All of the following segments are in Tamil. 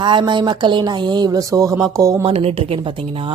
ஹாய் மை மக்களே, நான் ஏன் இவ்வளோ சோகமாக கோவமாக நின்றுட்டுருக்கேன்னு பார்த்தீங்கன்னா,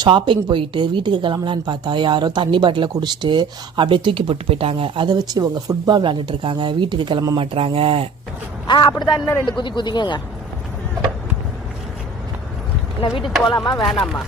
ஷாப்பிங் போயிட்டு வீட்டுக்கு கிளம்பலான்னு பார்த்தா யாரோ தண்ணி பாட்டில் குடிச்சிட்டு அப்படியே தூக்கி போட்டு போயிட்டாங்க. அதை வச்சு இவங்க ஃபுட்பால் விளையாண்டுட்டு இருக்காங்க, வீட்டுக்கு கிளம்ப மாட்டுறாங்க. அப்படிதான் இன்னும் 2 குதி குதிங்க. நான் வீட்டுக்கு போகலாமா வேணாமா?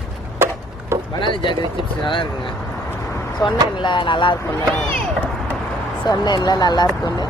பனானா ஜாகரி சிப்ஸ் நல்லா இருக்குங்க. சொன்னேன்ல நல்லா இருக்குன்னு.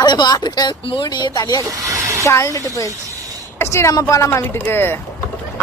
அதை பாருங்க, மூடியே தனியாக கழண்டுட்டு போயிடுச்சு. ஃபஸ்ட்டு நம்ம போகலாமா வீட்டுக்கு?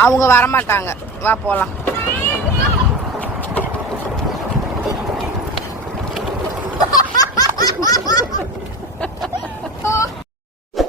அவங்க வரமாட்டாங்க, வா போகலாம்.